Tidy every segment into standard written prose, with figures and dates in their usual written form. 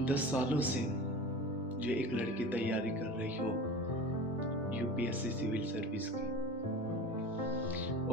10 सालों से जो एक लड़की तैयारी कर रही हो यूपीएससी सिविल सर्विस की,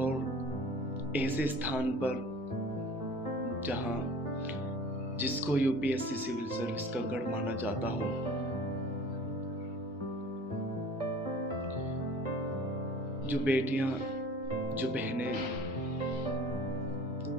और ऐसे स्थान पर जहां जिसको यूपीएससी सिविल सर्विस का गढ़ माना जाता हो, जो बेटियां, जो बहनें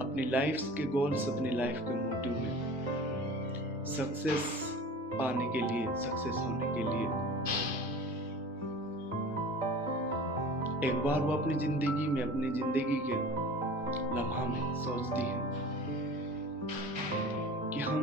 अपनी लाइफ के गोल्स, अपनी लाइफ के मोटिव में सक्सेस पाने के लिए, सक्सेस होने के लिए एक बार वो अपनी जिंदगी के लम्हा में सोचती है कि हम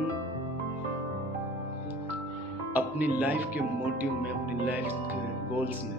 अपनी लाइफ के मोटिव में, अपनी लाइफ के गोल्स में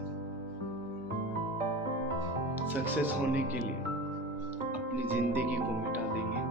सक्सेस होने के लिए अपनी जिंदगी को मिटा देंगे,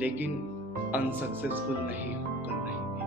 लेकिन अनसक्सेसफुल नहीं रहेंगे,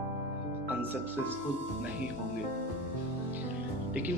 अनसक्सेसफुल नहीं होंगे। लेकिन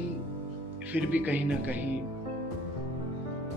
फिर भी कहीं ना कहीं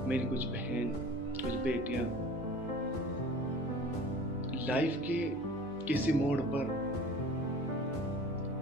मेरी कुछ बहन, कुछ बेटियां लाइफ के किसी मोड़ पर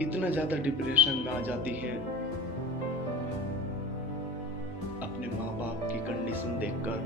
इतना ज्यादा डिप्रेशन में आ जाती हैं अपने माँ बाप की कंडीशन देखकर,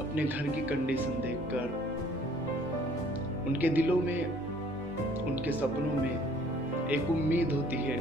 अपने घर की कंडीशन देखकर। उनके दिलों में, उनके सपनों में एक उम्मीद होती है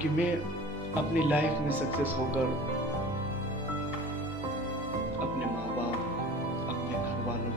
कि मैं अपनी लाइफ में सक्सेस होकर अपने माँ बाप, अपने घर वालों,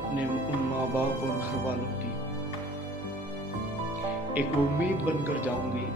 अपने उन माँ बाप और घर वालों की एक उम्मीद बनकर जाऊंगी,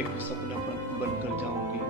एक सपना बनकर जाऊंगी,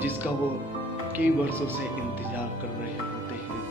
जिसका वो कई वर्षों से इंतजार कर रहे होते हैं।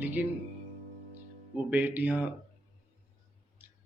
लेकिन वो बेटियां,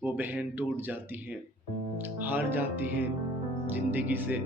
वो बहन टूट जाती हैं, हार जाती हैं जिंदगी से,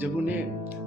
जब उन्हें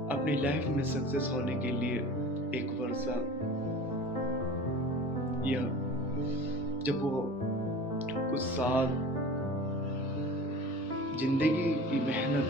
अपनी लाइफ में सक्सेस होने के लिए एक वर्षा या जब वो कुछ साल जिंदगी की मेहनत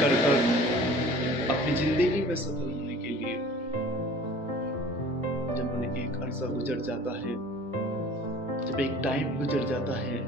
कर अपनी जिंदगी में सफल होने के लिए जब उन्हें एक अरसा गुजर जाता है, जब एक टाइम गुजर जाता है,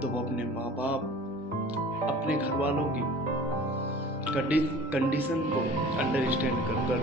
तो वो अपने माँ बाप, अपने घर वालों की कंडीशन को अंडरस्टैंड कर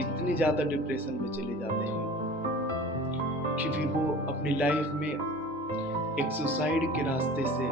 इतनी ज्यादा डिप्रेशन में चले जाते हैं कि फिर वो अपनी लाइफ में एक सुसाइड के रास्ते से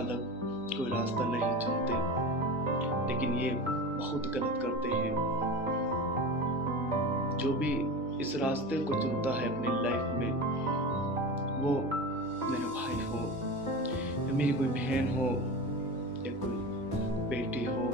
अलग कोई रास्ता नहीं चुनते। लेकिन ये बहुत गलत करते हैं। जो भी इस रास्ते को चुनता है अपनी लाइफ में, वो मेरा भाई हो या मेरी कोई बहन हो या कोई बेटी हो,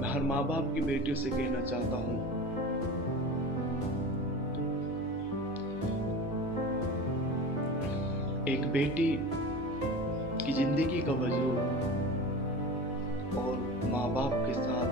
मैं हर माँ बाप की बेटियों से कहना चाहता हूँ, एक बेटी की जिंदगी का वजूद और माँ बाप के साथ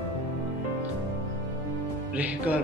रहकर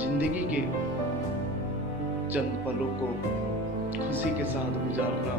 जिंदगी के चंद पलों को खुशी के साथ गुजारना,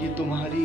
ये तुम्हारी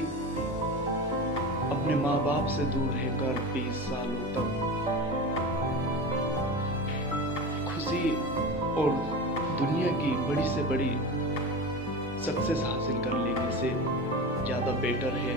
अपने माँ बाप से दूर रहकर 20 सालों तक खुशी और दुनिया की बड़ी से बड़ी सक्सेस हासिल कर लेने से ज्यादा बेटर है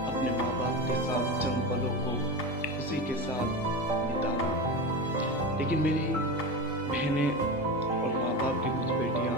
अपने माँ बाप के साथ चंद पलों को खुशी के साथ बिताना। लेकिन मेरी बहनें और माँ बाप की कुछ बेटियां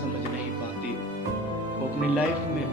समझ नहीं पाती, वो अपनी लाइफ में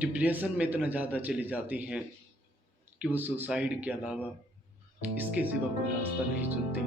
डिप्रेशन में इतना ज़्यादा चली जाती हैं कि वो सुसाइड के अलावा इसके सिवा कोई रास्ता नहीं चुनती।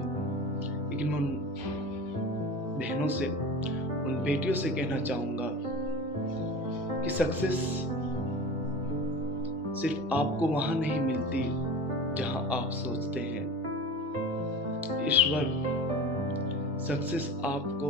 लेकिन मैं उन बहनों से, उन बेटियों से कहना चाहूँगा कि सक्सेस सिर्फ आपको वहाँ नहीं मिलती जहाँ आप सोचते हैं। ईश्वर सक्सेस आपको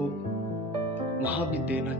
वहाँ भी देना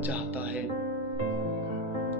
चाहता है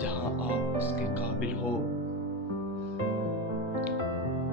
जहां आप उसके काबिल हो।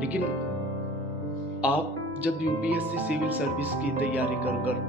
लेकिन आप जब यूपीएससी सिविल सर्विस की तैयारी कर कर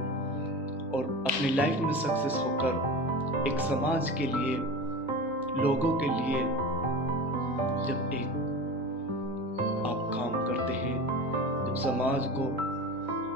और अपनी लाइफ में सक्सेस होकर एक समाज के लिए, लोगों के लिए जब एक आप काम करते हैं, जब समाज को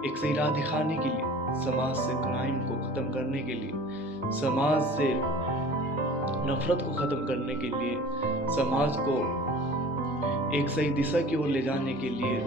एक सही राह दिखाने के लिए, समाज से क्राइम को ख़त्म करने के लिए, समाज से नफरत को ख़त्म करने के लिए, समाज को एक सही दिशा की ओर ले जाने के लिए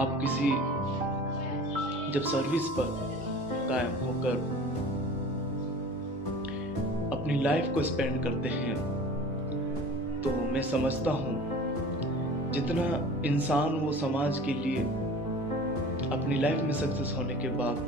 आप किसी जब सर्विस पर कायम होकर अपनी लाइफ को स्पेंड करते हैं, तो मैं समझता हूँ जितना इंसान वो समाज के लिए अपनी लाइफ में सक्सेस होने के बाद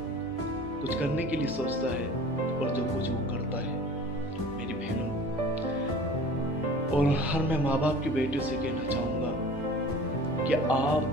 कुछ करने के लिए सोचता है और जो कुछ वो करता है, मेरी बहनों और हर मैं माँ बाप की बेटियों से कहना चाहूँगा कि आप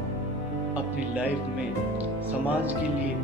अपनी लाइफ में समाज के लिए,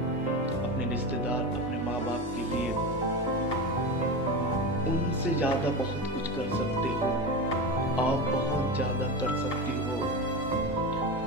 अपने रिश्तेदार, अपने माँ बाप के लिए उनसे ज़्यादा बहुत कुछ कर सकते हो, आप बहुत ज़्यादा कर सकती हो।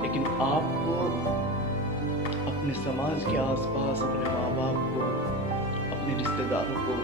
लेकिन आपको अपने समाज के आसपास, अपने माँ बाप को, अपने रिश्तेदारों को,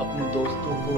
अपने दोस्तों को,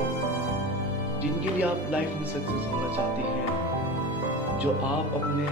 जिनके लिए आप लाइफ में सक्सेस होना चाहती हैं, जो आप अपने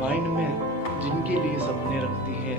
माइंड में जिनके लिए सपने रखती हैं,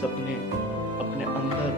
सपने अपने अंदर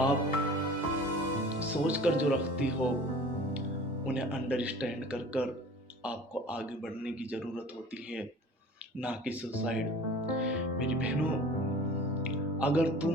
आप सोचकर जो रखती हो, उन्हें अंडरस्टैंड कर कर आपको आगे बढ़ने की ज़रूरत होती है, ना कि सुसाइड। मेरी बहनों, अगर तुम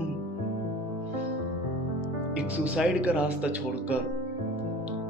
एक सुसाइड का रास्ता छोड़कर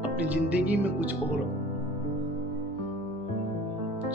अपनी जिंदगी में कुछ और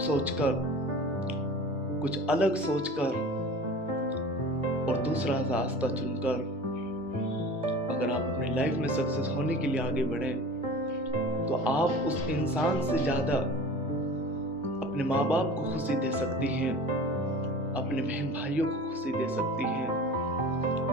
सोचकर, कुछ अलग सोचकर और दूसरा रास्ता चुनकर अगर आप अपनी लाइफ में सक्सेस होने के लिए आगे बढ़े, तो आप उस इंसान से ज़्यादा अपने माँ बाप को खुशी दे सकती हैं, अपने बहन भाइयों को खुशी दे सकती हैं,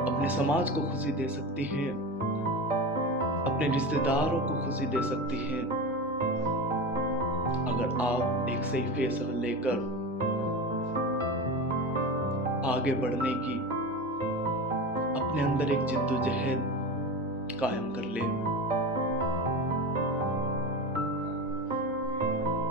अपने समाज को खुशी दे सकती हैं, अपने रिश्तेदारों को खुशी दे सकती हैं, अगर आप एक सही फैसला लेकर आगे बढ़ने की अपने अंदर एक जिद्दोजहद कायम कर ले।